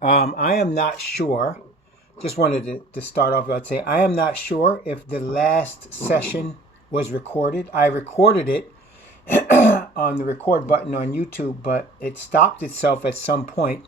I am not sure. Just wanted to start off. I'd say I am not sure if the last session was recorded. I recorded it on the record button on YouTube, but it stopped itself at some point,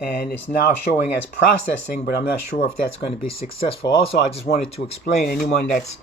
and it's now showing as processing. But I'm not sure if that's going to be successful. Also, I just wanted to explain anyone that's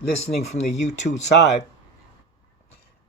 listening from the YouTube side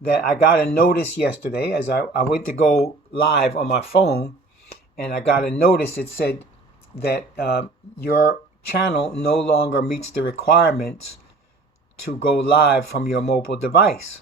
that I got a notice yesterday as I went to go live on my phone, and I got a notice. It said that your channel no longer meets the requirements to go live from your mobile device.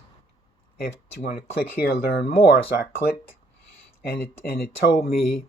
If you want to click here, learn more. So I clicked, and it told me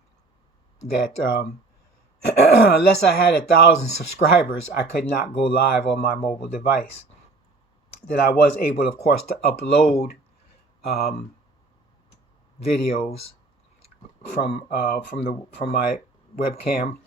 that unless I had 1,000 subscribers, I could not go live on my mobile device. That I was able, of course, to upload videos from my webcam,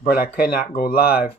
but I could not go live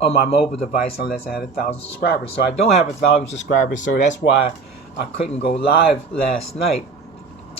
on my mobile device unless I had 1,000 subscribers. So I don't have 1,000 subscribers, so that's why I couldn't go live last night.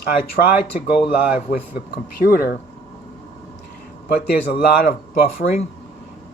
I tried to go live with the computer, but there's a lot of buffering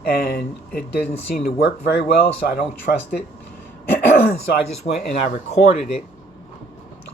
and it doesn't seem to work very well, so I don't trust it. So I just went and I recorded it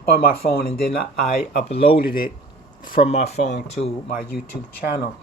on my phone, and then I uploaded it from my phone to my YouTube channel.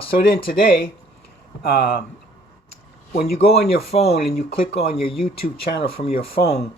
So then today, when you go on your phone and you click on your YouTube channel from your phone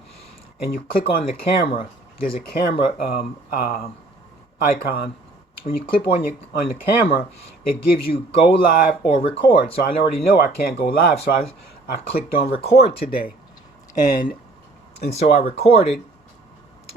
and you click on the camera, there's a camera icon. When you click on the camera, it gives you go live or record. So I already know I can't go live, so I clicked on record today, and so I recorded,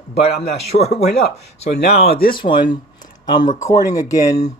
but I'm not sure it went up. So now this one, I'm recording again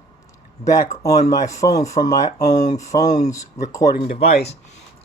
back on my phone from my own phone's recording device,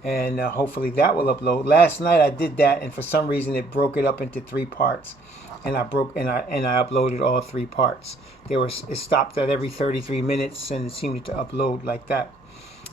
and hopefully that will upload. Last night I did that, and for some reason it broke it up into 3 parts, and I uploaded all 3 parts. It stopped at every 33 minutes, and it seemed to upload like that.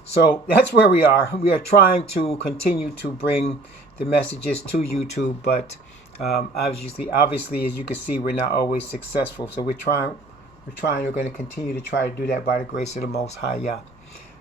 So that's where we are. We are trying to continue to bring the messages to YouTube, but obviously, as you can see, we're not always successful. So we're going to continue to try to do that by the grace of the Most High Yah.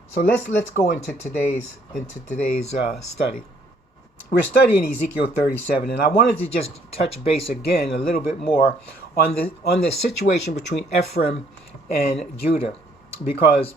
So let's go into today's study. We're studying Ezekiel 37, and I wanted to just touch base again a little bit more on the situation between Ephraim and Judah, because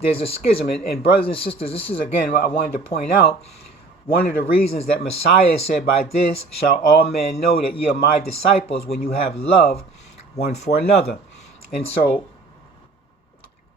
there's a schism. And brothers and sisters, this is again what I wanted to point out. One of the reasons that Messiah said, "By this shall all men know that ye are my disciples, when you have love one for another." And so,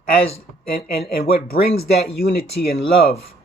and what brings that unity and love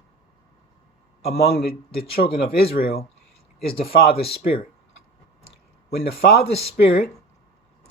among the children of Israel is the Father's Spirit. When the Father's Spirit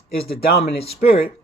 is the dominant spirit,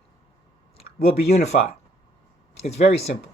we'll be unified. It's very simple.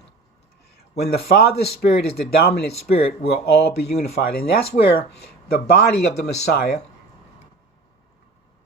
When the Father's Spirit is the dominant spirit, we'll all be unified. And that's where the body of the Messiah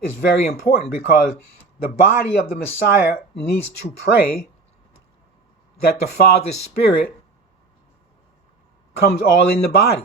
is very important, because the body of the Messiah needs to pray that the Father's Spirit comes all in the body,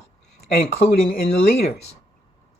including in the leaders,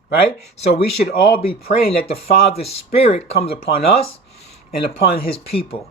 right? So we should all be praying that the Father's Spirit comes upon us and upon his people.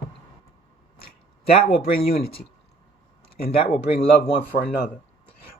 That will bring unity, and that will bring love one for another.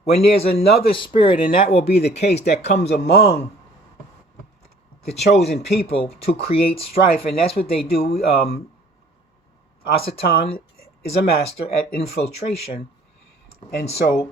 When there's another spirit, and that will be the case, that comes among the chosen people to create strife, and that's what they do. Asatan is a master at infiltration, and so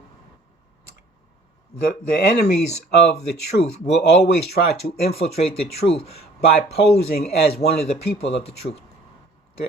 the enemies of the truth will always try to infiltrate the truth by posing as one of the people of the truth.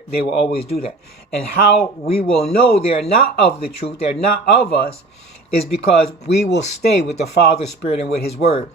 They will always do that. And how we will know they're not of the truth, they're not of us, is because we will stay with the Father's Spirit and with his word.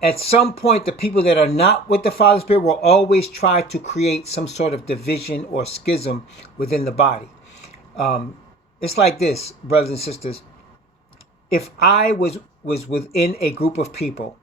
At some point, the people that are not with the Father's Spirit will always try to create some sort of division or schism within the body. It's like this, brothers and sisters. If I was within a group of people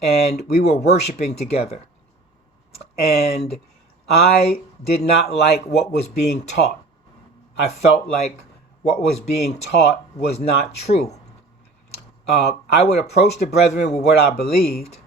and we were worshiping together, and I did not like what was being taught, I felt like what was being taught was not true, I would approach the brethren with what I believed,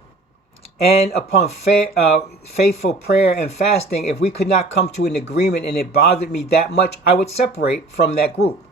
and upon faithful prayer and fasting, if we could not come to an agreement and it bothered me that much, I would separate from that group.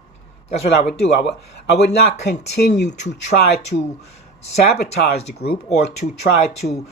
That's what I would do. I would not continue to try to sabotage the group or to try to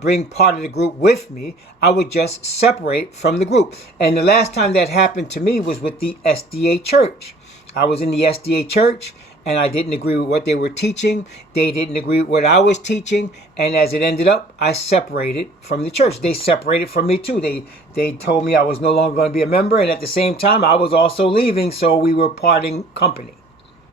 bring part of the group with me. I would just separate from the group. And the last time that happened to me was with the SDA church. I was in the SDA church and I didn't agree with what they were teaching. They didn't agree with what I was teaching. And as it ended up, I separated from the church. They separated from me too. They told me I was no longer going to be a member. And at the same time, I was also leaving. So we were parting company.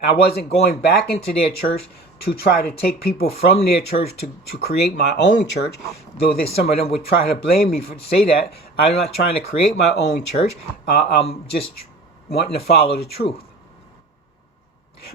I wasn't going back into their church to try to take people from their church to create my own church, though some of them would try to blame me for say that. I'm not trying to create my own church. I'm just wanting to follow the truth.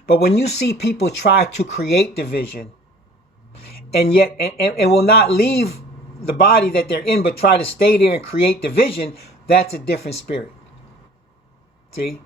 But when you see people try to create division and yet and will not leave the body that they're in, but try to stay there and create division, that's a different spirit. See?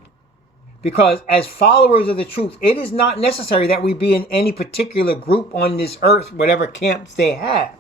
Because as followers of the truth, it is not necessary that we be in any particular group on this earth, whatever camps they have.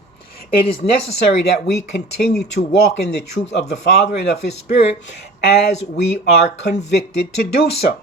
It is necessary that we continue to walk in the truth of the Father and of His Spirit as we are convicted to do so.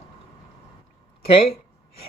Okay?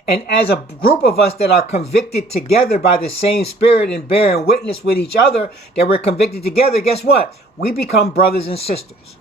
And as a group of us that are convicted together by the same Spirit and bearing witness with each other, that we're convicted together, guess what? We become brothers and sisters.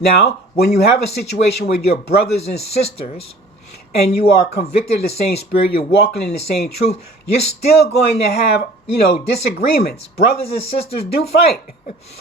Now, when you have a situation with your brothers and sisters and you are convicted of the same Spirit, you're walking in the same truth, you're still going to have, disagreements. Brothers and sisters do fight.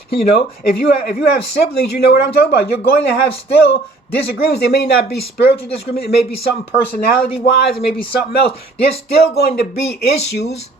If you have siblings, you know what I'm talking about. You're going to have still disagreements. They may not be spiritual disagreements. It may be something personality-wise. It may be something else. There's still going to be issues,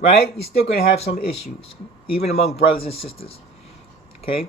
right? You're still going to have some issues, even among brothers and sisters. Okay?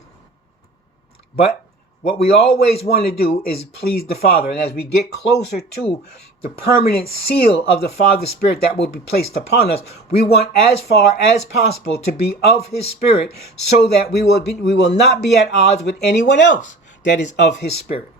But what we always want to do is please the Father. And as we get closer to the permanent seal of the Father's Spirit that will be placed upon us, we want as far as possible to be of His Spirit so that we will not be at odds with anyone else that is of His Spirit.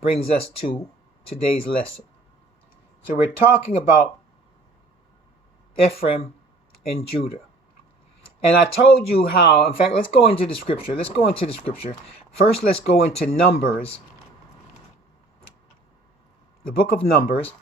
Brings us to today's lesson. So we're talking about Ephraim and Judah. And I told you how, in fact, let's go into the scripture. First, let's go into Numbers. The book of Numbers.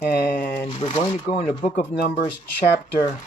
And we're going to go in the book of Numbers, chapter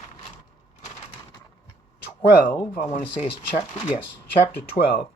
12. I want to say it's chapter 12.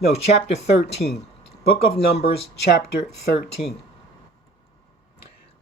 No, chapter 13. Book of Numbers, chapter 13.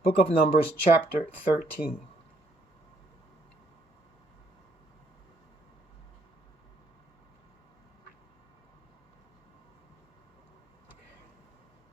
Book of Numbers, chapter 13.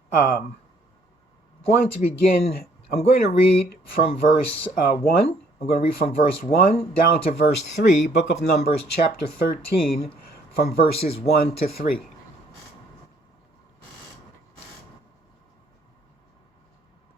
I'm going to read from verse 1. I'm going to read from verse 1 down to verse 3, Book of Numbers, chapter 13, from verses 1 to 3.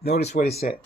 Notice what it says.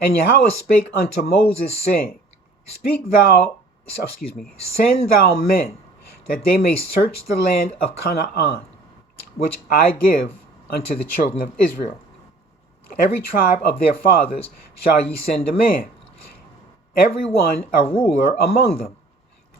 And Yahweh spake unto Moses, saying, send thou men, that they may search the land of Canaan, which I give unto the children of Israel. Every tribe of their fathers shall ye send a man, every one a ruler among them.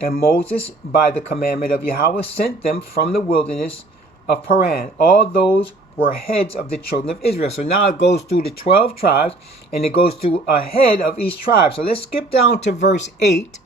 And Moses, by the commandment of Yahweh, sent them from the wilderness of Paran. All those were heads of the children of Israel. So now it goes through the 12 tribes, and it goes through a head of each tribe. So let's skip down to verse 8.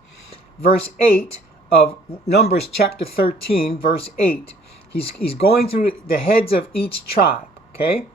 Verse 8 of Numbers chapter 13, verse 8. He's going through the heads of each tribe, okay?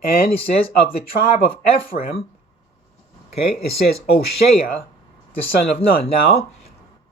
And he says, of the tribe of Ephraim, okay, it says Oshea, the son of Nun. Now,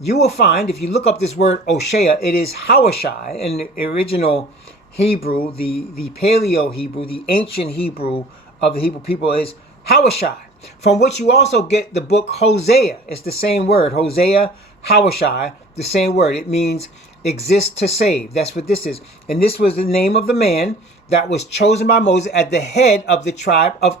you will find, if you look up this word Oshea, it is Hawashai in the original Hebrew, the Paleo Hebrew, the ancient Hebrew of the Hebrew people is Hawashai, from which you also get the book Hosea. It's the same word, Hosea, Hawashai, the same word. It means exist to save. That's what this is. And this was the name of the man that was chosen by Moses at the head of the tribe of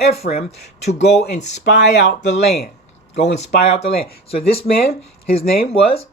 Ephraim to go and spy out the land. Go and spy out the land. So this man, his name was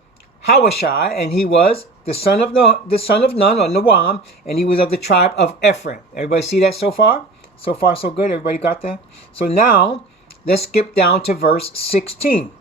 Hawashai, and he was the son of Nun, or Nawam, and he was of the tribe of Ephraim. Everybody see that so far? So far, so good. Everybody got that? So now, Let's skip down to verse 16.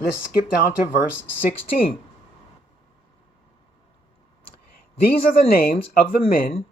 Let's skip down to verse 16. These are the names of the men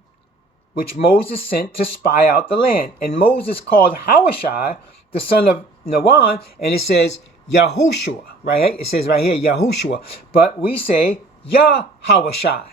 which Moses sent to spy out the land. And Moses called Hawashai, the son of Nawan, and it says Yahushua, right? It says right here, Yahushua. But we say Yahawashai.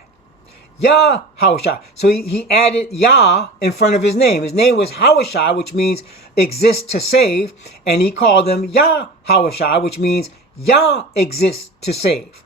Yahawashai. So he added Yah in front of his name. His name was Hawashai, which means exist to save. And he called them Yahawashai, which means Yah exists to save.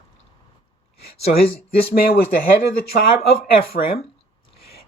So this man was the head of the tribe of Ephraim,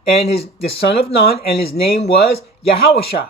and the son of Nun, and his name was Yahawashai,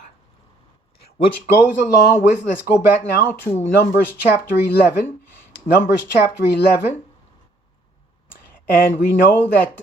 which goes along with, let's go back now to Numbers chapter 11. Numbers chapter 11. And we know that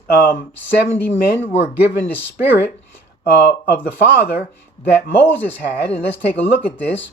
70 men were given the spirit of the Father that Moses had. And let's take a look at this.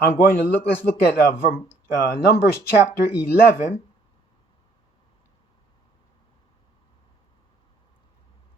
Let's look at Numbers chapter 11.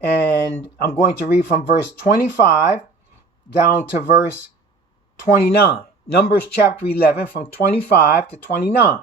And I'm going to read from verse 25 down to verse 29. Numbers chapter 11 from 25 to 29.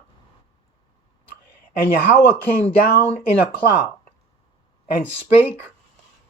And Yahweh came down in a cloud and spake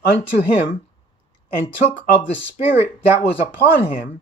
unto him, and took of the spirit that was upon him,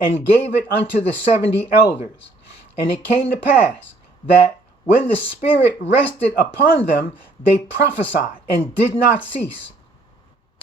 and gave it unto the 70 elders. And it came to pass that when the spirit rested upon them, they prophesied and did not cease.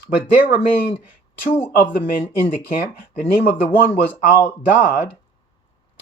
But there remained 2 of the men in the camp. The name of the one was Al-Dad.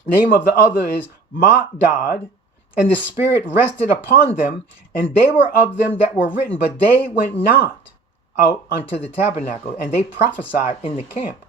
The name of the other is Ma-Dad. And the spirit rested upon them, and they were of them that were written, but they went not out unto the tabernacle, and they prophesied in the camp.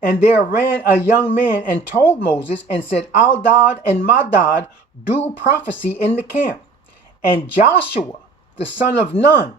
And there ran a young man and told Moses, and said, Al-Dad and Ma-Dad do prophecy in the camp. And Joshua, the son of Nun,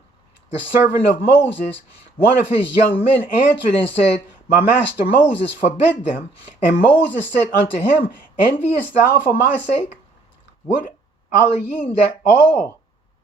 the servant of Moses, one of his young men, answered and said, My master Moses forbid them. And Moses said unto him, Enviest thou for my sake? Would Elohim that all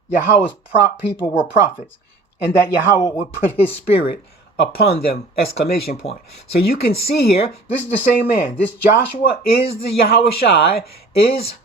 Yahweh's people were prophets, and that Yahweh would put his spirit upon them! Exclamation point. So you can see here, this is the same man. This Joshua is the Yahawashai, is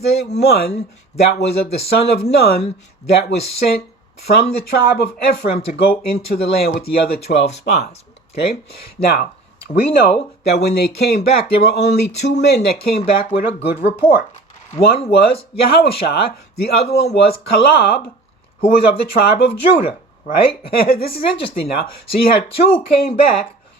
the one that was of the son of Nun, that was sent from the tribe of Ephraim to go into the land with the other 12 spies. Okay. Now, we know that when they came back, there were only 2 men that came back with a good report. One was Yahawashai. The other one was Caleb, who was of the tribe of Judah. Right? This is interesting now. So you had 2 came back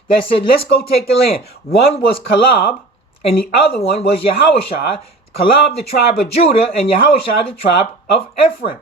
that said, let's go take the land. One was Caleb, and the other one was Yahawashai. Caleb, the tribe of Judah, and Yahawashai, the tribe of Ephraim.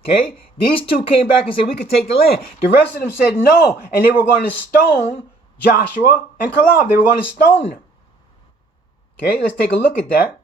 Okay? These 2 came back and said, we could take the land. The rest of them said no, and they were going to stone Joshua and Caleb. They were going to stone them. Okay, let's take a look at that.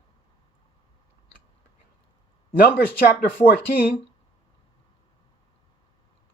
Numbers chapter 14.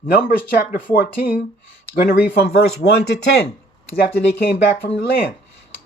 Numbers chapter 14. Going to read from verse 1 to 10. Because after they came back from the land.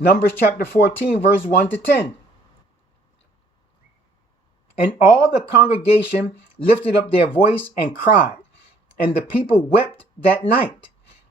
Numbers chapter 14, verse 1 to 10. And all the congregation lifted up their voice and cried. And the people wept that night.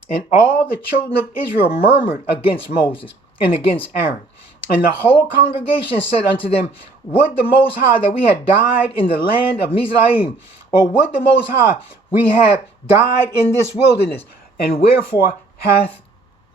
And all the children of Israel murmured against Moses and against Aaron. And the whole congregation said unto them, Would the Most High that we had died in the land of Mizraim, or would the Most High we had died in this wilderness? And wherefore hath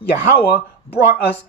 Yahweh brought us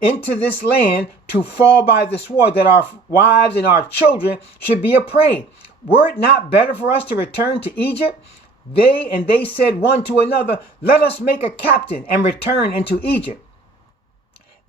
into this land to fall by the sword, that our wives and our children should be a prey? Were it not better for us to return to Egypt? They said one to another, Let us make a captain and return into Egypt.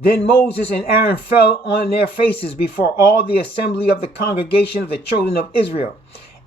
Then Moses and Aaron fell on their faces before all the assembly of the congregation of the children of Israel.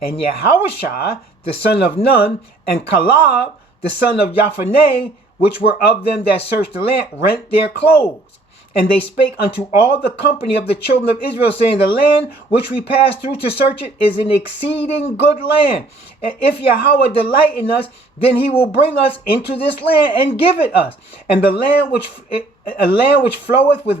And Yahawashai, the son of Nun, and Caleb, the son of Yaphaneh, which were of them that searched the land, rent their clothes. And they spake unto all the company of the children of Israel, saying, The land which we passed through to search it is an exceeding good land. And if Yahweh delight in us, then he will bring us into this land and give it us. And a land which floweth with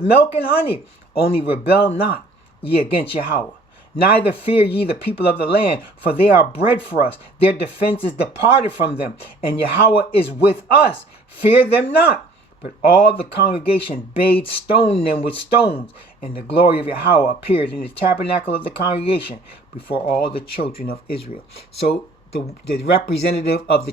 milk and honey. Only rebel not ye against Yahweh. Neither fear ye the people of the land, for they are bread for us. Their defense is departed from them, and Yahweh is with us. Fear them not. But all the congregation bade stone them with stones, and the glory of Yahweh appeared in the tabernacle of the congregation before all the children of Israel. So the representative of the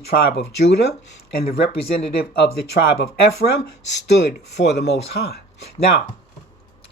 tribe of Judah and the representative of the tribe of Ephraim stood for the Most High. Now,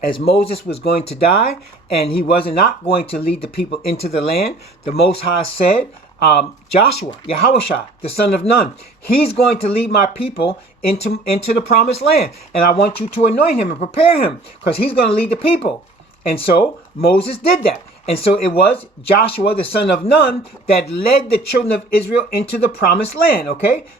as Moses was going to die and he was not going to lead the people into the land, the Most High said, Joshua, Yahushua, the son of Nun, he's going to lead my people into the promised land. And I want you to anoint him and prepare him because he's going to lead the people. And so Moses did that. And so it was Joshua, the son of Nun, that led the children of Israel into the promised land. Okay,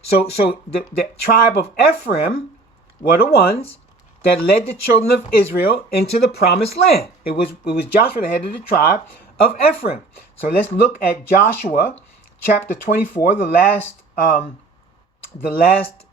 so the tribe of Ephraim were the ones that led the children of Israel into the promised land. It was Joshua, the head of the tribe of Ephraim. So let's look at Joshua chapter 24, the last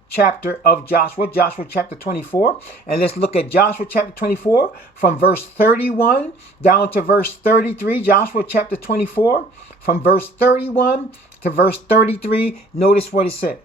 chapter of Joshua chapter 24. And let's look at Joshua chapter 24 from verse 31 down to verse 33. Joshua chapter 24 from verse 31 to verse 33. Notice what it says.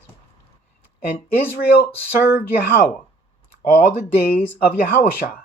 And Israel served Yahweh all the days of Yahushua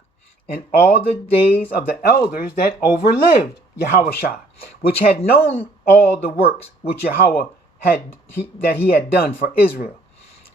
and all the days of the elders that overlived Yahushua, which had known all the works which Yahweh that he had done for Israel.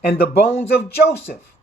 And the bones of Joseph,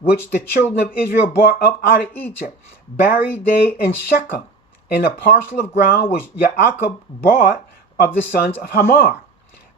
which the children of Israel brought up out of Egypt, buried they in Shechem, in a parcel of ground which Yaakov bought of the sons of Hamor,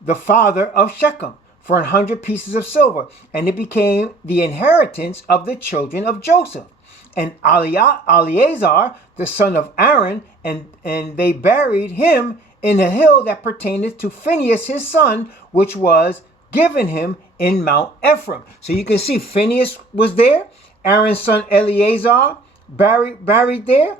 the father of Shechem, for 100 pieces of silver. And it became the inheritance of the children of Joseph. And Eleazar, the son of Aaron, and they buried him in a hill that pertaineth to Phinehas his son, which was given him in Mount Ephraim. So you can see Phinehas was there, Aaron's son Eleazar buried there,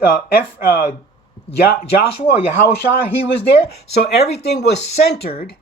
Joshua or Yahushua, he was there. So everything was centered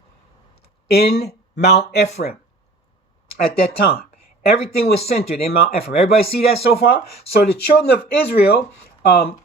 in Mount Ephraim at that time. Everything was centered in Mount Ephraim. Everybody see that so far? So the children of Israel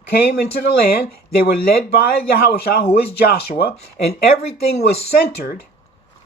came into the land. They were led by Yahushua, who is Joshua, and everything was centered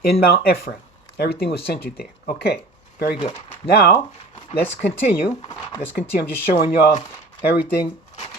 in Mount Ephraim. Everything was centered there. Okay, very good. Now, let's continue. I'm just showing y'all everything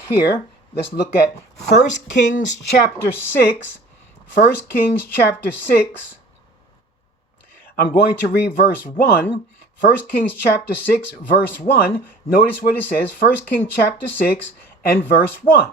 here. Let's look at 1 Kings chapter 6. 1 Kings chapter 6. I'm going to read verse 1. 1 Kings chapter 6, verse 1. Notice what it says. 1 Kings chapter 6 and verse 1.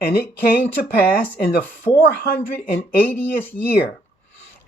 And it came to pass in the 480th year,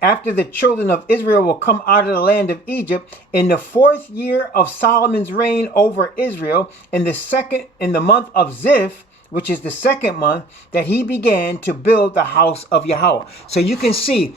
after the children of Israel will come out of the land of Egypt, in the 4th year of Solomon's reign over Israel, in the month of Ziph, which is the 2nd month, that he began to build the house of Yahweh. So you can see,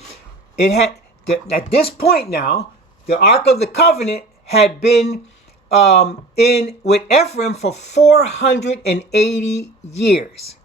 at this point now, the Ark of the Covenant had been in with Ephraim for 480 years.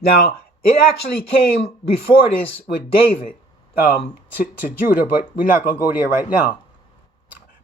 Now, it actually came before this with David to Judah, but we're not going to go there right now.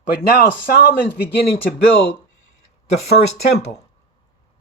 But now Solomon's beginning to build the first temple.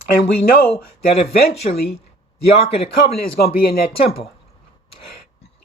And we know that eventually the Ark of the Covenant is going to be in that temple.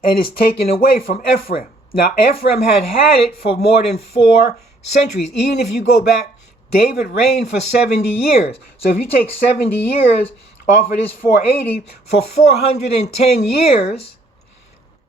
And it's taken away from Ephraim. Now, Ephraim had it for more than 4 centuries. Even if you go back, David reigned for 70 years. So if you take 70 years off of this 480, for 410 years,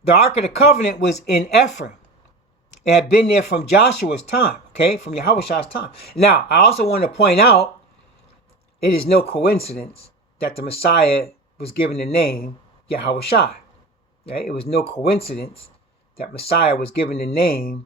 the Ark of the Covenant was in Ephraim. It had been there from Joshua's time, okay, from Yahushua's time. Now, I also want to point out, it is no coincidence that the Messiah was given the name Yahushua. Right? It was no coincidence that Messiah was given the name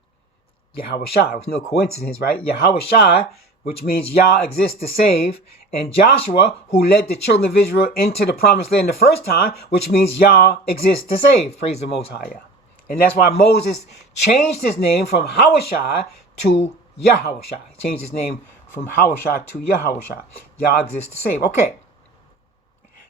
Yahushua. It was no coincidence, right? Yahushua, which means Yah exists to save, and Joshua, who led the children of Israel into the promised land the first time, which means Yah exists to save. Praise the Most High Yah. And that's why Moses changed his name from Yahushua to Yahushua. He changed his name from Yahushua to Yahushua. Yah exists to save. Okay.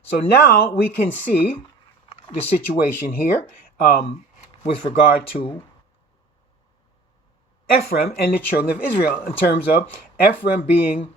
So now we can see the situation here with regard to Ephraim and the children of Israel, in terms of Ephraim being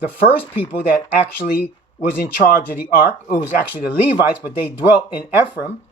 the first people that actually was in charge of the ark. It was actually the Levites, but they dwelt in Ephraim.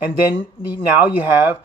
And then now you have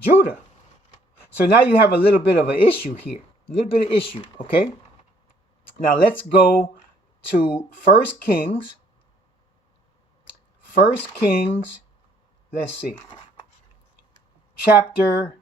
Judah. So now you have a little bit of an issue here. A little bit of issue, okay? Now let's go to 1 Kings. 1 Kings, let's see. Chapter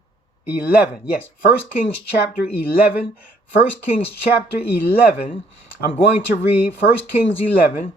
11. Yes, 1 Kings chapter 11. 1 Kings chapter 11. I'm going to read 1 Kings 11.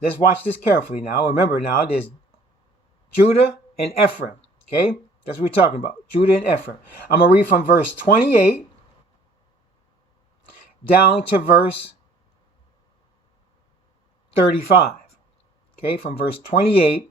Let's watch this carefully now. Remember now, there's Judah and Ephraim. Okay? That's what we're talking about. Judah and Ephraim. I'm going to read from verse 28 down to verse 35. Okay? From verse 28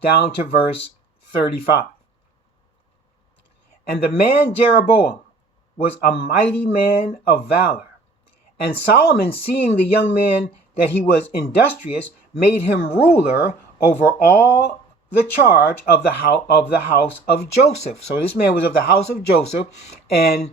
down to verse 35. And the man Jeroboam was a mighty man of valor. And Solomon, seeing the young man that he was industrious, made him ruler over all the charge of the house of Joseph. So this man was of the house of Joseph, and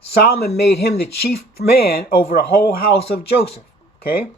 Solomon made him the chief man over the whole house of Joseph. Okay?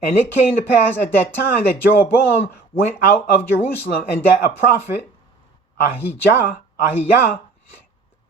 And it came to pass at that time that Jeroboam went out of Jerusalem, and that a prophet, Ahijah,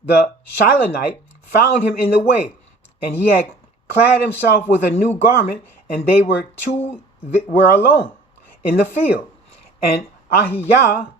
the Shilonite, found him in the way, and he had clad himself with a new garment, and they were alone in the field. And Ahijah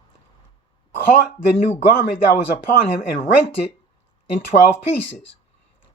caught the new garment that was upon him and rent it in 12 pieces.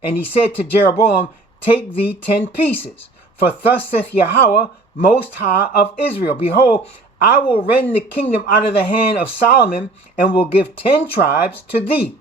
And he said to Jeroboam, take thee 10 pieces. For thus saith Yahweh, Most High of Israel, behold, I will rend the kingdom out of the hand of Solomon, and will give 10 tribes to thee.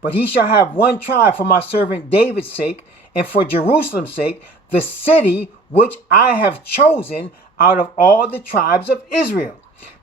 But he shall have 1 tribe for my servant David's sake, and for Jerusalem's sake, the city which I have chosen out of all the tribes of Israel.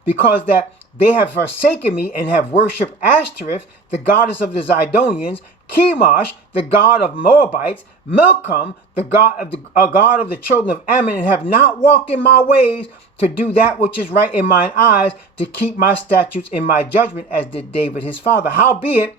Because that they have forsaken me and have worshipped Ashtoreth, the goddess of the Zidonians, Chemosh, the god of Moabites, Milcom, the god of the children of Ammon, and have not walked in my ways to do that which is right in mine eyes, to keep my statutes in my judgment, as did David his father. Howbeit,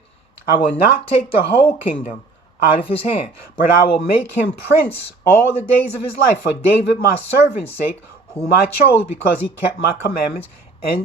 I will not take the whole kingdom out of his hand, but I will make him prince all the days of his life, for David my servant's sake, whom I chose, because he kept my commandments and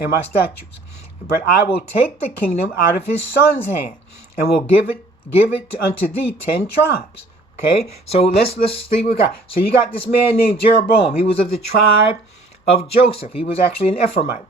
my statutes. But I will take the kingdom out of his son's hand, and will give it unto thee 10 tribes. Okay, so let's see what we got. So you got this man named Jeroboam. He was of the tribe of Joseph. He was actually an Ephraimite,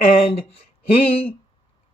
and he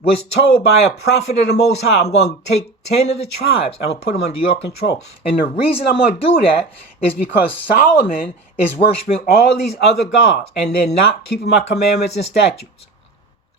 was told by a prophet of the Most High, I'm going to take 10 of the tribes. I'm going to put them under your control. And the reason I'm going to do that is because Solomon is worshiping all these other gods, and they're not keeping my commandments and statutes.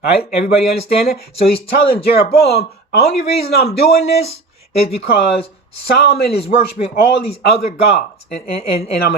All right, everybody understand that? So he's telling Jeroboam, only reason I'm doing this is because Solomon is worshiping all these other gods. And I'm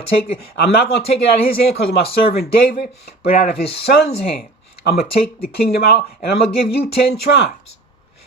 not going to take it out of his hand because of my servant David, but out of his son's hand. I'm going to take the kingdom out, and I'm going to give you 10 tribes.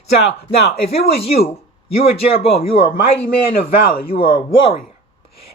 So now, if it was you were Jeroboam, you were a mighty man of valor, you were a warrior.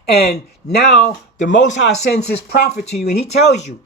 And now the Most High sends his prophet to you, and he tells you,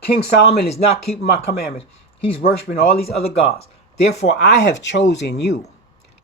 King Solomon is not keeping my commandments. He's worshiping all these other gods. Therefore, I have chosen you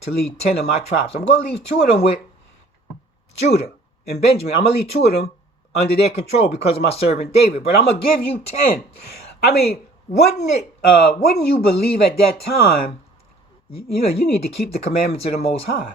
to lead 10 of my tribes. I'm going to leave 2 of them with Judah and Benjamin. I'm going to leave 2 of them under their control because of my servant David. But I'm going to give you 10. I mean, wouldn't you believe at that time, you need to keep the commandments of the Most High.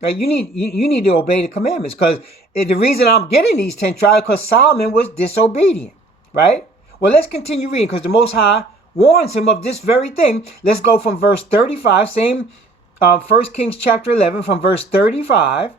Right? You need to obey the commandments, because the reason I'm getting these 10 tribes because Solomon was disobedient. Right? Well, let's continue reading, because the Most High warns him of this very thing. Let's go from verse 35, same 1 Kings chapter 11, from verse 35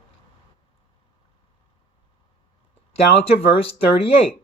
down to verse 38.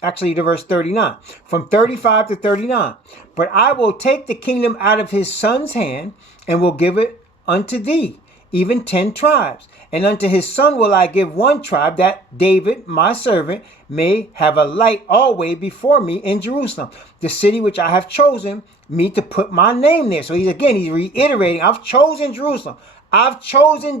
Actually, to verse 39. From 35 to 39. But I will take the kingdom out of his son's hand, and will give it unto thee, even 10 tribes. And unto his son will I give 1 tribe, that David, my servant, may have a light always before me in Jerusalem, the city which I have chosen me to put my name there. So he's reiterating, I've chosen Jerusalem. I've chosen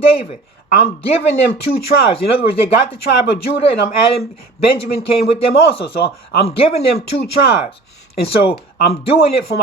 David. I'm giving them 2 tribes. In other words, they got the tribe of Judah, and I'm adding Benjamin came with them also. So I'm giving them 2 tribes. And so I'm doing it for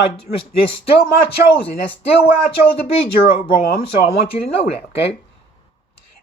they're still my chosen. That's still where I chose to be, Jeroboam. So I want you to know that, okay?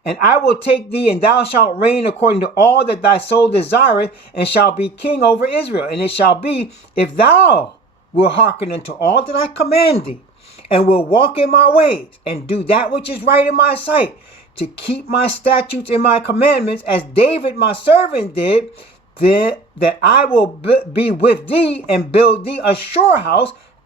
And I will take thee, and thou shalt reign according to all that thy soul desireth, and shalt be king over Israel. And it shall be, if thou wilt hearken unto all that I command thee, and will walk in my ways, and do that which is right in my sight, to keep my statutes and my commandments, as David my servant did, that I will be with thee, and build thee a sure house,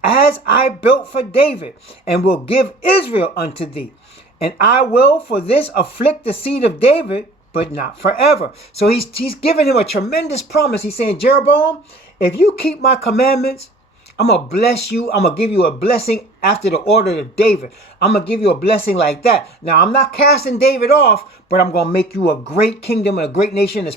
as I built for David, and will give Israel unto thee. And I will for this afflict the seed of David, but not forever. So he's giving him a tremendous promise. He's saying, Jeroboam, if you keep my commandments, I'm going to bless you. I'm going to give you a blessing after the order of David. I'm going to give you a blessing like that. Now, I'm not casting David off, but I'm going to make you a great kingdom and a great nation as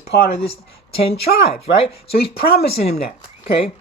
part of this 10 tribes, right? So he's promising him that, okay?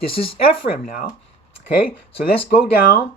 This is Ephraim now, okay? So let's go down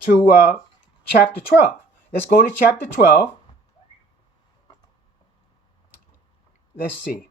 to chapter 12. Let's go to chapter 12. Let's see.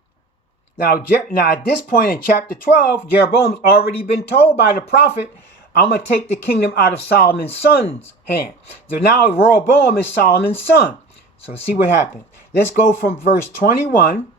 Now at this point in chapter 12, Jeroboam's already been told by the prophet, I'm going to take the kingdom out of Solomon's son's hand. So now Rehoboam is Solomon's son. So see what happens. Let's go from verse 21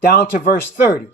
down to verse 30.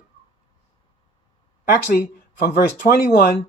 Actually, from verse 21,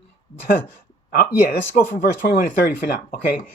let's go from verse 21 to 30 for now, okay?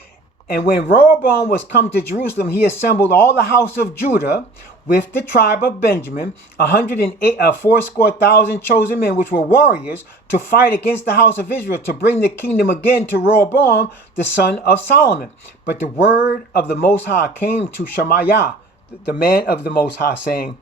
And when Rehoboam was come to Jerusalem, he assembled all the house of Judah with the tribe of Benjamin, 180,000 chosen men, which were warriors, to fight against the house of Israel, to bring the kingdom again to Rehoboam, the son of Solomon. But the word of the Most High came to Shemaiah, the man of the Most High, saying,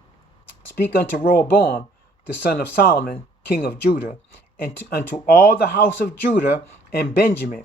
Speak unto Rehoboam, the son of Solomon, king of Judah, and unto all the house of Judah and Benjamin,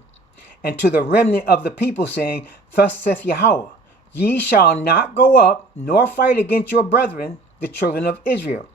and to the remnant of the people, saying, Thus saith Yahweh, Ye shall not go up, nor fight against your brethren, the children of Israel.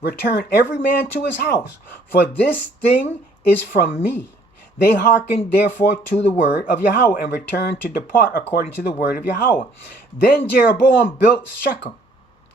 Return every man to his house, for this thing is from me. They hearkened therefore to the word of Yahweh, and returned to depart according to the word of Yahweh. Then Jeroboam built Shechem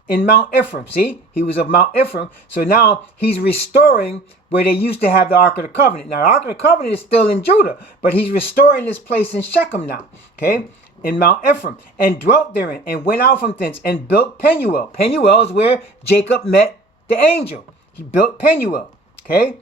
in Mount Ephraim. See, he was of Mount Ephraim. So now he's restoring where they used to have the Ark of the Covenant. Now, the Ark of the Covenant is still in Judah, but he's restoring this place in Shechem now, okay, in Mount Ephraim, and dwelt therein, and went out from thence, and built Penuel. Penuel is where Jacob met the angel. He built Penuel, okay?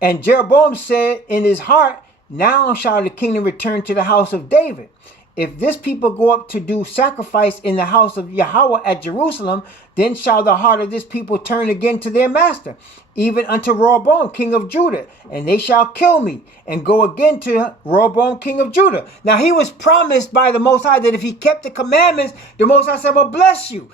And Jeroboam said in his heart, Now shall the kingdom return to the house of David. If this people go up to do sacrifice in the house of Yahweh at Jerusalem, then shall the heart of this people turn again to their master, even unto Rehoboam, king of Judah, and they shall kill me, and go again to Rehoboam, king of Judah. Now he was promised by the Most High that if he kept the commandments, the Most High said, I'm going to bless you.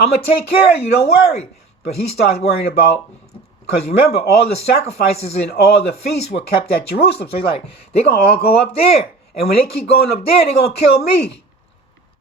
I'm going to take care of you. Don't worry. But he starts worrying about, because remember, all the sacrifices and all the feasts were kept at Jerusalem. So he's like, they're going to all go up there. And when they keep going up there, they're going to kill me.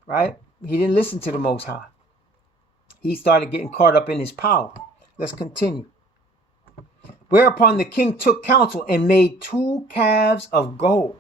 Right? He didn't listen to the Most High. He started getting caught up in his power. Let's continue. Whereupon the king took counsel and made 2 calves of gold,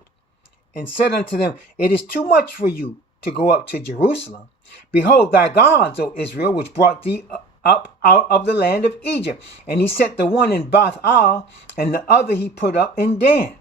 and said unto them, It is too much for you to go up to Jerusalem. Behold, thy gods, O Israel, which brought thee up out of the land of Egypt. And he set the one in Bath-al, and the other he put up in Dan.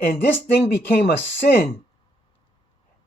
And this thing became a sin,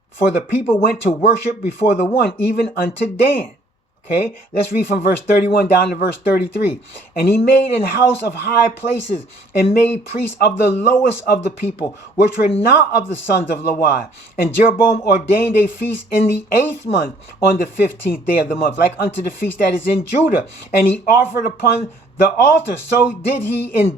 for the people went to worship before the one, even unto Dan. Okay, let's read from verse 31 down to verse 33. And he made an house of high places, and made priests of the lowest of the people, which were not of the sons of Lewi. And Jeroboam ordained a feast in the 8th month, on the 15th day of the month, like unto the feast that is in Judah. And he offered upon the altar. So did he in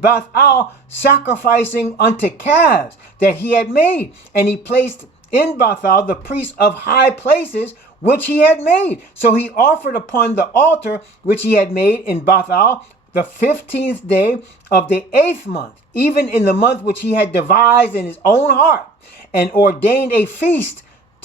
Bath-al, sacrificing unto calves that he had made. And he placed in Bath-al the priests of high places, which he had made. So he offered upon the altar which he had made in Bath-al the 15th day of the 8th month, even in the month which he had devised in his own heart, and ordained a feast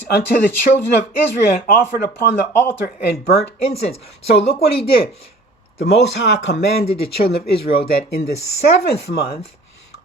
unto the children of Israel, and offered upon the altar and burnt incense. So look what he did. The Most High commanded the children of Israel that in the 7th month,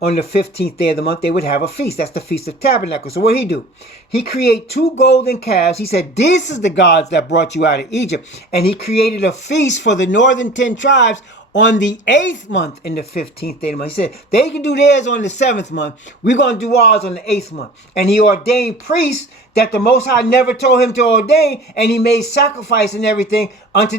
on the 15th day of the month, they would have a feast. That's the Feast of Tabernacles. So what did he do? He created 2 golden calves. He said, this is the gods that brought you out of Egypt. And he created a feast for the northern 10 tribes on the 8th month in the 15th day of the month. He said, they can do theirs on the 7th month. We're going to do ours on the 8th month. And he ordained priests that the Most High never told him to ordain. And he made sacrifice and everything unto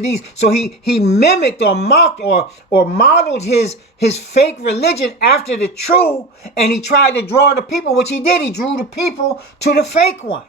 these. So he mimicked or mocked or modeled his fake religion after the true. And he tried to draw the people, which he did. He drew the people to the fake one.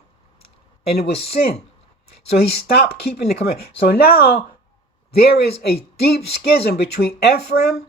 And it was sin. So he stopped keeping the command. So now there is a deep schism between Ephraim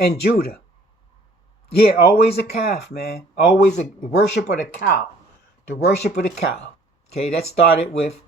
and Judah. Yeah, always a calf, man. Always a worship of the cow. The worship of the cow. Okay, that started with,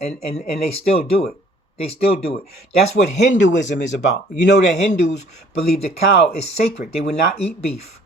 and they still do it. They still do it. That's what Hinduism is about. You know that Hindus believe the cow is sacred. They would not eat beef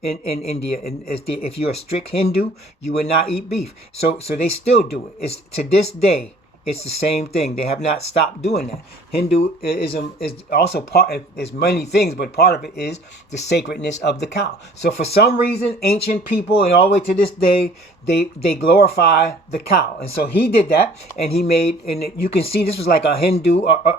in India. And if you're a strict Hindu, you would not eat beef. So they still do it. It's to this day. It's the same thing. They have not stopped doing that. Hinduism is also is many things, but part of it is the sacredness of the cow. So for some reason, ancient people and all the way to this day, they glorify the cow. And so he did that, and he made, and you can see this was like a Hindu, a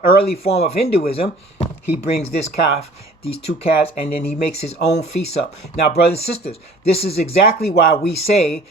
early form of Hinduism. He brings this calf, these 2 calves, and then he makes his own feast up. Now, brothers and sisters, this is exactly why we say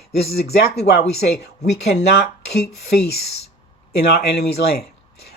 we cannot keep feasts in our enemy's land.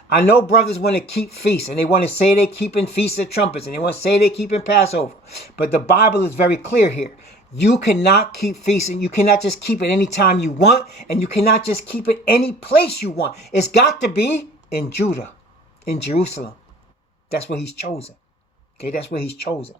I know brothers want to keep feasts, and they want to say they're keeping Feast of Trumpets, and they want to say they're keeping Passover. But the Bible is very clear here. You cannot keep feasts, and you cannot just keep it anytime you want, and you cannot just keep it any place you want. It's got to be in Judah, in Jerusalem. That's where he's chosen. Okay, that's where he's chosen.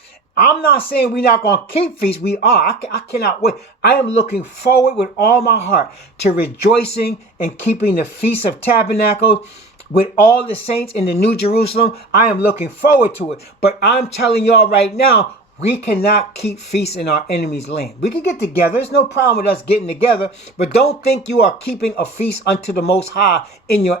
I'm not saying we're not going to keep feasts. We are. I cannot wait. I am looking forward with all my heart to rejoicing and keeping the Feast of Tabernacles with all the saints in the New Jerusalem. I am looking forward to it. But I'm telling y'all right now, we cannot keep feasts in our enemy's land. We can get together. There's no problem with us getting together. But don't think you are keeping a feast unto the Most High in your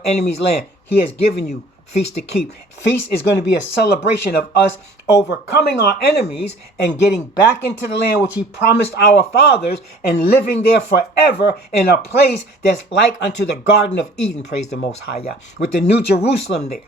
enemy's land. He has given you feast to keep. Feast is going to be a celebration of us overcoming our enemies and getting back into the land which he promised our fathers and living there forever in a place that's like unto the Garden of Eden, praise the Most High, Yah, with the New Jerusalem there.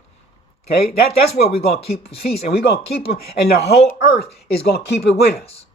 Okay, that's where we're going to keep feast, and we're going to keep them, and the whole earth is going to keep it with us.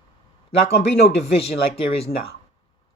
Not going to be no division like there is now.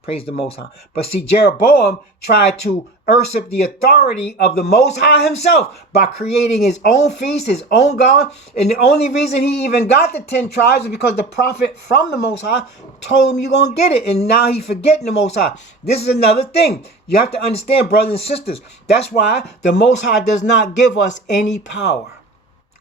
Praise the Most High. But see, Jeroboam tried to usurp the authority of the Most High himself by creating his own feast, his own God. And the only reason he even got the 10 tribes is because the prophet from the Most High told him you're going to get it. And now he's forgetting the Most High. This is another thing. You have to understand, brothers and sisters. That's why the Most High does not give us any power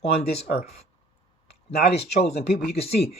on this earth. Not his chosen people. You can see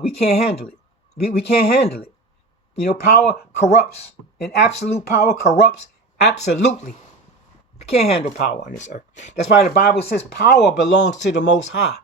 we can't handle it. We can't handle it. You know, power corrupts, and absolute power corrupts absolutely. You can't handle power on this earth. That's why the Bible says power belongs to the Most High.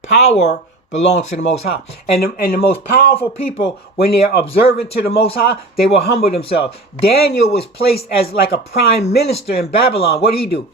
Power belongs to the Most High. And the most powerful people, when they're observant to the Most High, they will humble themselves. Daniel was placed as like a prime minister in Babylon. What did he do?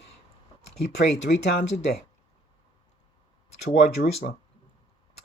He prayed 3 times a day toward Jerusalem.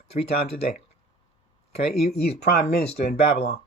3 times a day. Okay, he's prime minister in Babylon.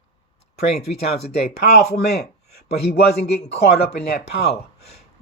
Praying 3 times a day. Powerful man. But he wasn't getting caught up in that power.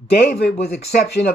David was exception of